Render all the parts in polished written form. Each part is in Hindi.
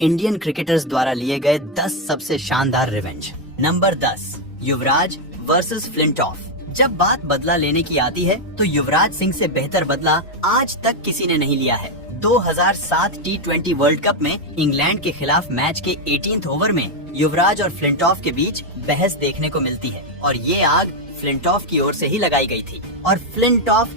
इंडियन क्रिकेटर्स द्वारा लिए गए 10 सबसे शानदार रिवेंज। नंबर 10, युवराज वर्सेस फ्लिंटॉफ। जब बात बदला लेने की आती है तो युवराज सिंह से बेहतर बदला आज तक किसी ने नहीं लिया है। 2007 T20 वर्ल्ड कप में इंग्लैंड के खिलाफ मैच के 18th ओवर में युवराज और फ्लिंटॉफ के बीच बहस देखने को मिलती है और ये आग फ्लिंटॉफ की ओर से ही लगाई गई थी और फ्लिंटॉफ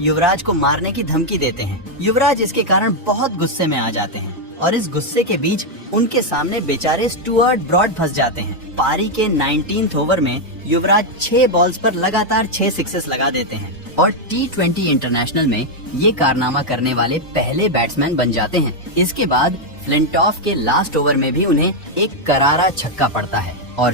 युवराज को मारने की धमकी देते हैं। युवराज इसके कारण बहुत गुस्से में आ जाते हैं और इस गुस्से के बीच उनके सामने बेचारे स्टुअर्ट ब्रॉड फंस जाते हैं। पारी के 19th ओवर में युवराज 6 बॉल्स पर लगातार 6 सिक्सेस लगा देते हैं और T20 इंटरनेशनल में ये कारनामा करने वाले पहले बैट्समैन बन जाते हैं। इसके बाद फ्लिंटॉफ के लास्ट ओवर में भी उन्हें एक करारा छक्का पड़ता है और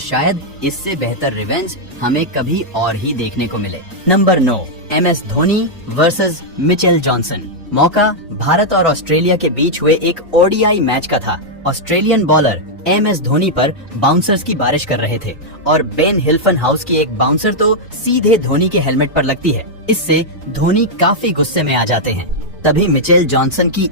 शायद इससे बेहतर रिवेंज हमें कभी और ही देखने को मिले। Number 9, MS Dhoni versus Mitchell Johnson. मौका भारत और ऑस्ट्रेलिया के बीच हुए एक ODI मैच का था। ऑस्ट्रेलियन बॉलर MS धोनी पर बाउंसर्स की बारिश कर रहे थे और बेन हिल्फन हाउस की एक बाउंसर तो सीधे धोनी के हेलमेट पर लगती है। इससे धोनी काफी गुस्से में आ जाते हैं। तभी मिचेल जॉनसन की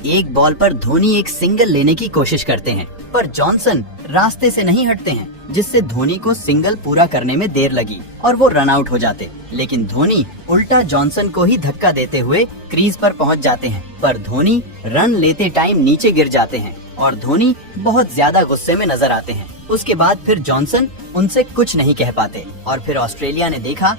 एक बॉल पर धोनी एक सिंगल लेने की कोशिश करते हैं, पर जॉनसन रास्ते से नहीं हटते हैं, जिससे धोनी को सिंगल पूरा करने में देर लगी और वो रन आउट हो जाते। लेकिन धोनी उल्टा जॉनसन को ही धक्का देते हुए क्रीज पर पहुंच जाते हैं, पर धोनी रन लेते टाइम नीचे गिर जाते हैं और धोनी बहुत ज्यादा गुस्से में नजर आते हैं। उसके बाद फिर जॉनसन उनसे कुछ नहीं कह पाते और फिर ऑस्ट्रेलिया ने देखा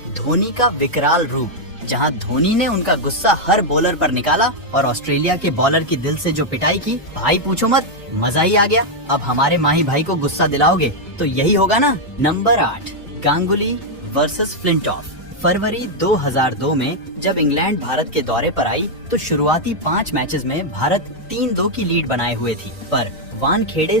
धोनी का विकराल रूप, जहां धोनी ने उनका गुस्सा हर बॉलर पर निकाला और ऑस्ट्रेलिया के बॉलर की दिल से जो पिटाई की, भाई पूछो मत, मजा ही आ गया। अब हमारे माही भाई को गुस्सा दिलाओगे तो यही होगा ना। Number 8, Ganguly versus Flintoff. फरवरी 2002 में जब इंग्लैंड भारत के दौरे पर आई तो शुरुआती 5 मैचेस में भारत 3-2 की लीड बनाए हुए थी, पर वानखेड़े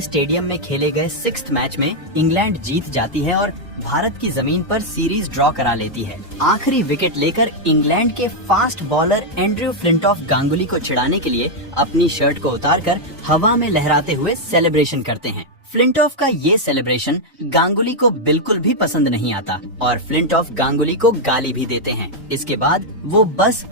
स्टेडियम में खेले गए 6th मैच में इंग्लैंड जीत जाती है और भारत की जमीन पर सीरीज ड्रॉ करा लेती है। आखिरी विकेट लेकर इंग्लैंड के fast bowler Andrew Flintoff Ganguly को चिढ़ाने के लिए अपनी शर्ट को उतारकर हवा में लहराते हुए सेलिब्रेशन करते हैं। फ्लिंटॉफ का ये सेलिब्रेशन गांगुली को बिल्कुल भी पसंद नहीं आता और फ्लिंटॉफ गांगुली को गाली भी देते हैं। इसके बाद वो बस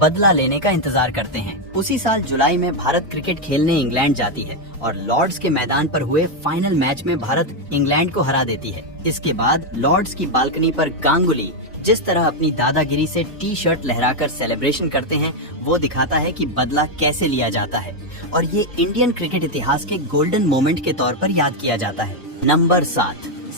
बदला लेने का इंतजार करते हैं। उसी साल जुलाई में भारत क्रिकेट खेलने इंग्लैंड जाती है और लॉर्ड्स के मैदान पर हुए फाइनल मैच में भारत इंग्लैंड को हरा देती है। इसके बाद लॉर्ड्स की बालकनी पर गांगुली जिस तरह अपनी दादागिरी से टी-शर्ट लहराकर सेलिब्रेशन करते हैं, वो दिखाता है कि बदला कैसे लिया जाता है और ये इंडियन क्रिकेट इतिहास के गोल्डन मोमेंट के तौर पर याद किया जाता है। Number 7,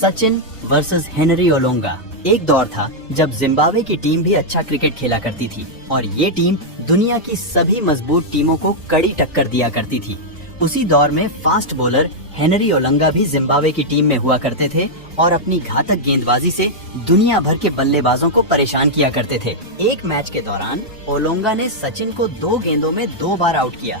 Sachin versus Henry Olonga. एक दौर था जब जिम्बाब्वे की टीम भी अच्छा क्रिकेट खेला करती थी और ये टीम दुनिया की सभी मजबूत टीमों को कड़ी टक्कर दिया करती थी। उसी दौर में फास्ट बॉलर हेनरी ओलोंगा भी जिम्बाब्वे की टीम में हुआ करते थे और अपनी घातक गेंदबाजी से दुनिया भर के बल्लेबाजों को परेशान किया करते थे। एक मैच के दौरान ओलोंगा ने सचिन को 2 गेंदों में 2 बार आउट किया।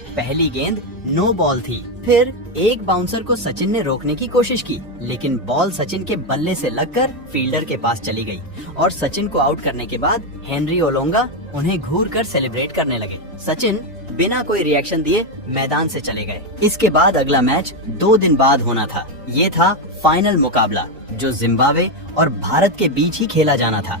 पहली गेंद नो बॉल थी, फिर एक बाउंसर को सचिन ने रोकने की कोशिश की, लेकिन बॉल सचिन के बल्ले से लगकर फील्डर के पास चली गई और सचिन को आउट करने के बाद हेनरी ओलोंगा उन्हें घूर कर सेलिब्रेट करने लगे। सचिन बिना कोई रिएक्शन दिए मैदान से चले गए। इसके बाद अगला मैच 2 दिन बाद होना था। ये था फाइनल मुकाबला जो जिम्बाब्वे और भारत के बीच ही खेला जाना था।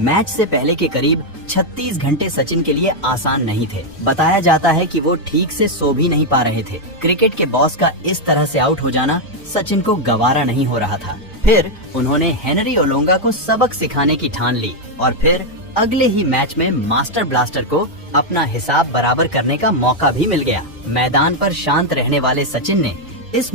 मैच से पहले के करीब 36 घंटे सचिन के लिए आसान नहीं थे। बताया जाता है कि वो ठीक से सो भी नहीं पा रहे थे। क्रिकेट के बॉस का इस तरह से आउट हो जाना सचिन को गवारा नहीं हो रहा था। फिर उन्होंने हेनरी ओलोंगा को सबक सिखाने की ठान ली और फिर अगले ही मैच में मास्टर ब्लास्टर को अपना हिसाब बराबर करने का मौका भी मिल गया। मैदान पर शांत रहने वाले सचिन ने इस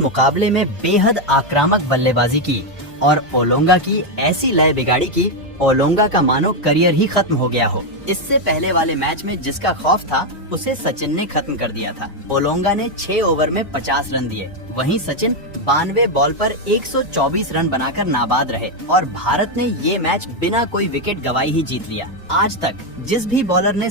मुकाबले में बेहद आक्रामक बल्लेबाजी की और ओलोंगा की ऐसी लय बिगाड़ी कि ओलोंगा का मानो करियर ही खत्म हो गया हो। इससे पहले वाले मैच में जिसका खौफ था उसे सचिन ने खत्म कर दिया था। ओलोंगा ने 6 ओवर में 50 रन दिए, वहीं सचिन 92 बॉल पर 124 रन बनाकर नाबाद रहे और भारत ने ये मैच बिना कोई विकेट गवाई ही जीत लिया। आज तक जिस भी बॉलर ने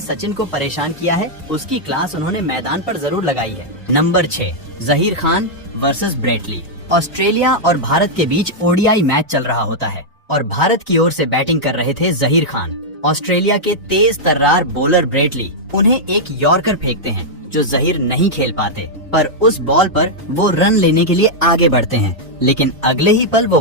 सचिन को परेशान किया है उसकी क्लास उन्होंने मैदान पर जरूर लगाई है। Number 6, Zaheer Khan versus Brett Lee. Australia और भारत के बीच ODI मैच चल रहा होता है और भारत की ओर से बैटिंग कर रहे थे जहीर खान। ऑस्ट्रेलिया के तेज तर्रार बॉलर ब्रेटली उन्हें एक यॉर्कर फेंकते हैं जो जहीर नहीं खेल पाते, पर उस बॉल पर वो रन लेने के लिए आगे बढ़ते हैं, लेकिन अगले ही पल वो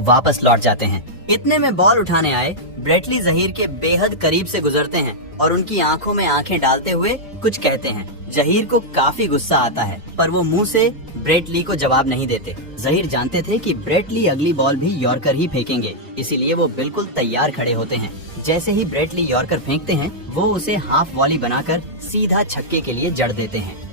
वापस लौट जाते हैं। इतने में बॉल उठाने आए ब्रेटली जहीर के बेहद करीब से गुजरते हैं और उनकी आंखों में आंखें डालते हुए कुछ कहते हैं। जहीर को काफी गुस्सा आता है, पर वो मुंह से ब्रेट ली को जवाब नहीं देते। जहीर जानते थे कि ब्रेट ली अगली बॉल भी यॉर्कर ही फेंकेंगे, इसीलिए वो बिल्कुल तैयार खड़े होते हैं। जैसे ही ब्रेट ली यॉर्कर फेंकते हैं, वो उसे हाफ वॉली बनाकर सीधा छक्के के लिए जड़ देते हैं।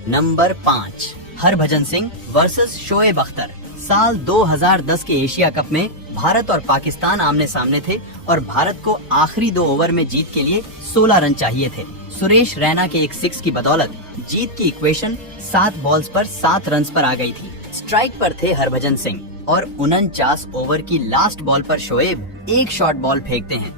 Number 5, Harbhajan Singh versus Shoaib Akhtar. साल 2010 के एशिया कप में भारत और पाकिस्तान आमने सामने थे और भारत को आखिरी 2 ओवर में जीत के लिए 16 रन चाहिए थे। सुरेश रैना के एक 6 की बदौलत जीत की इक्वेशन 7 बॉल्स पर 7 रन पर आ गई थी। स्ट्राइक पर थे हरभजन सिंह और 49 ओवर की लास्ट बॉल पर शोएब एक शॉर्ट बॉल फेंकते हैं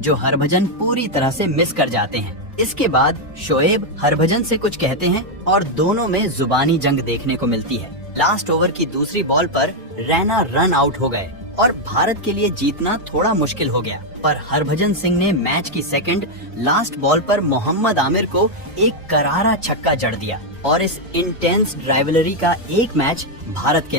जो हरभजन पूरी तरह से मिस कर जाते हैं। इसके बाद शोएब हरभजन से कुछ कहते हैं और दोनों में जुबानी जंग देखने को मिलती है। लास्ट ओवर की दूसरी बॉल पर रैना रन आउट हो गए और भारत के लिए जीतना थोड़ा मुश्किल हो गया, पर हरभजन सिंह ने मैच की सेकंड लास्ट बॉल पर मोहम्मद आमिर को एक करारा छक्का जड़ दिया और इस इंटेंस राइवलरी का एक मैच भारत के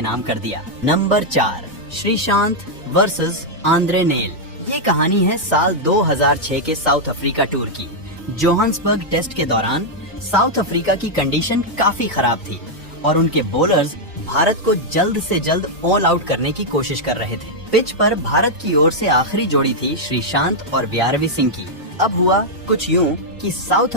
नाम कर दिया। Number 4, Sreesanth versus Andre nail. ये कहानी है साल 2006 के साउथ अफ्रीका टूर की। जोहान्सबर्ग टेस्ट के दौरान साउथ अफ्रीका की कंडीशन काफी खराब थी और उनके बॉलर्स भारत को जल्द से जल्द ऑल आउट करने की कोशिश कर रहे थे। पिच पर भारत की ओर से आखिरी जोड़ी थी श्रीशांत और व्यारवी सिंह की। अब हुआ कुछ यूं कि साउथ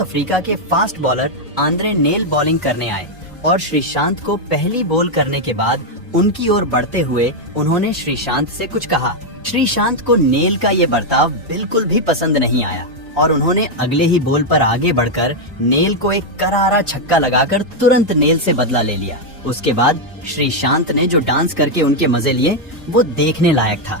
अफ्रीका के fast bowler Andre nail bowling करने आए और श्रीशांत को पहली बॉल करने के बाद उनकी ओर बढ़ते हुए उन्होंने श्रीशांत से कुछ कहा। श्रीशांत को नेल का ये बर्ताव बिल्कुल भी पसंद नहीं आया और उन्होंने अगले ही बॉल पर आगे बढ़कर नेल को एक करारा छक्का लगाकर तुरंत नेल से बदला ले लिया। उसके बाद श्रीशांत ने जो डांस करके उनके मजे लिए वो देखने लायक था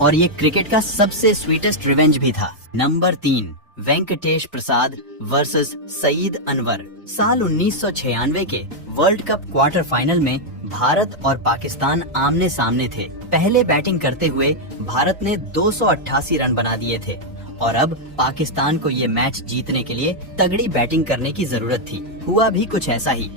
और ये क्रिकेट का सबसे स्वीटेस्ट रिवेंज भी था। नंबर 3, वेंकटेश प्रसाद वर्सेस सईद अनवर। साल 1996 के वर्ल्ड कप क्वार्टर फाइनल में भारत और पाकिस्तान आमने सामने थे। पहले बैटिंग करते हुए भारत ने 288 रन बना दिए थे और अब पाकिस्तान को ये मैच जीतने के लिए तगड़ी बैटिंग करने की जरूरत थी। हुआ भी कुछ ऐसा ही।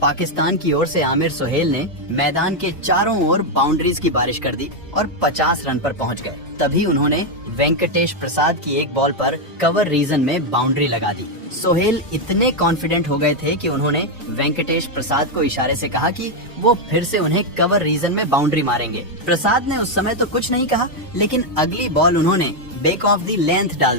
पाकिस्तान की ओर से आमिर सुहेल ने मैदान के चारों ओर बाउंड्रीज की बारिश कर दी और 50 रन पर पहुंच गए। तभी उन्होंने वेंकटेश प्रसाद की एक बॉल पर कवर रीजन में बाउंड्री लगा दी। सोहेल इतने कॉन्फिडेंट हो गए थे कि उन्होंने वेंकटेश प्रसाद को इशारे से कहा कि वो फिर से उन्हें कवर रीजन में बाउंड्री मारेंगे। प्रसाद ने उस समय तो कुछ नहीं कहा, लेकिन अगली बॉल उन्होंने बैक ऑफ दी लेंथ डाल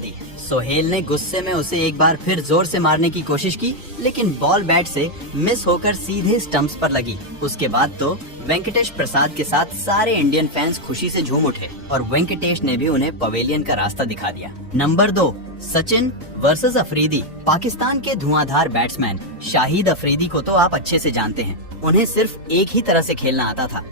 दी। सोहेल ने गुस्से में उसे एक बार फिर जोर से मारने की कोशिश की, लेकिन बॉल बैट से मिस होकर सीधे स्टंप्स पर लगी। उसके बाद तो वेंकटेश प्रसाद के साथ सारे इंडियन फैंस खुशी से झूम उठे और वेंकटेश ने भी उन्हें पवेलियन का रास्ता दिखा दिया। Number 2, Sachin versus Afridi. पाकिस्तान के धुआंधार बैट्समैन शाहिद अफरीदी को तो आप अच्छे से जानते हैं। उन्हें सिर्फ एक ही तरह से खेलना आता था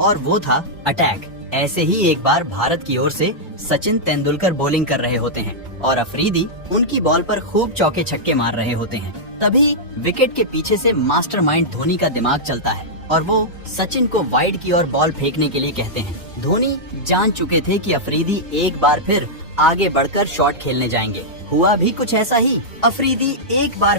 और वो था अटैक। ऐसे ही एक बार भारत की ओर से सचिन तेंदुलकर बॉलिंग कर रहे होते हैं और अफरीदी उनकी बॉल पर खूब चौके छक्के मार रहे होते हैं। तभी विकेट के पीछे से मास्टरमाइंड धोनी का दिमाग चलता है और वो सचिन को वाइड की ओर बॉल फेंकने के लिए कहते हैं। धोनी जान चुके थे कि अफरीदी एक बार फिर आगे बढ़कर शॉट खेलने जाएंगे। हुआ भी कुछ ऐसा ही। अफरीदी एक बार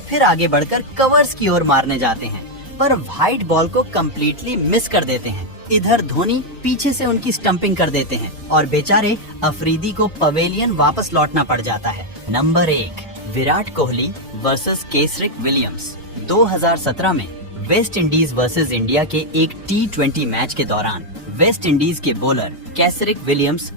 फिर आगे बढ़कर कवर्स की ओर मारने जाते हैं, पर वाइड बॉल को कम्प्लीटली मिस कर देते हैं। इधर धोनी पीछे से उनकी स्टंपिंग कर देते हैं और बेचारे अफरीदी को पवेलियन वापस लौटना पड़ जाता है। Number 1, Virat Kohli versus Kesrick Williams. 2017 में वेस्ट इंडीज वर्सेस इंडिया के एक T20 मैच के दौरान वेस्ट इंडीज के बॉलर केसरिक विलियम्स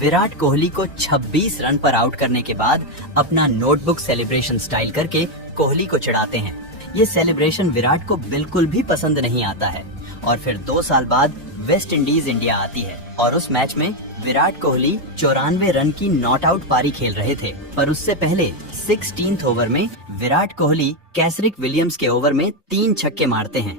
विराट कोहली को 26 रन पर आउट करने के बाद अपना नोटबुक सेलिब्रेशन स्टाइल करके कोहली को चिढ़ाते हैं। ये सेलिब्रेशन विराट को बिल्कुल भी पसंद नहीं आता है और फिर 2 साल बाद वेस्ट इंडीज इंडिया आती है और उस मैच में विराट कोहली 94 रन की नॉट आउट पारी खेल रहे थे, पर उससे पहले 16th ओवर में विराट कोहली केसरिक विलियम्स के ओवर में 3 छक्के मारते हैं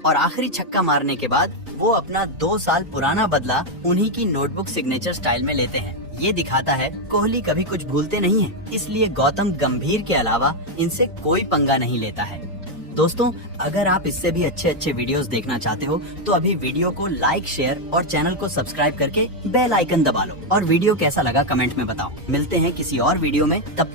और आखिरी छक्का मारने के बाद वो अपना 2 साल पुराना बदला उन्हीं की नोटबुक सिग्नेचर स्टाइल में लेते हैं। ये दिखाता है कोहली कभी कुछ भूलते नहीं है, इसलिए गौतम गंभीर के अलावा इनसे कोई पंगा नहीं लेता है। दोस्तों, अगर आप इससे भी अच्छे वीडियोस देखना चाहते हो तो अभी वीडियो को लाइक, शेयर और चैनल को सब्सक्राइब करके बेल आइकन दबा लो और वीडियो कैसा लगा कमेंट में बताओ। मिलते हैं किसी और वीडियो में, तब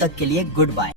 तक के लिए गुड बाय।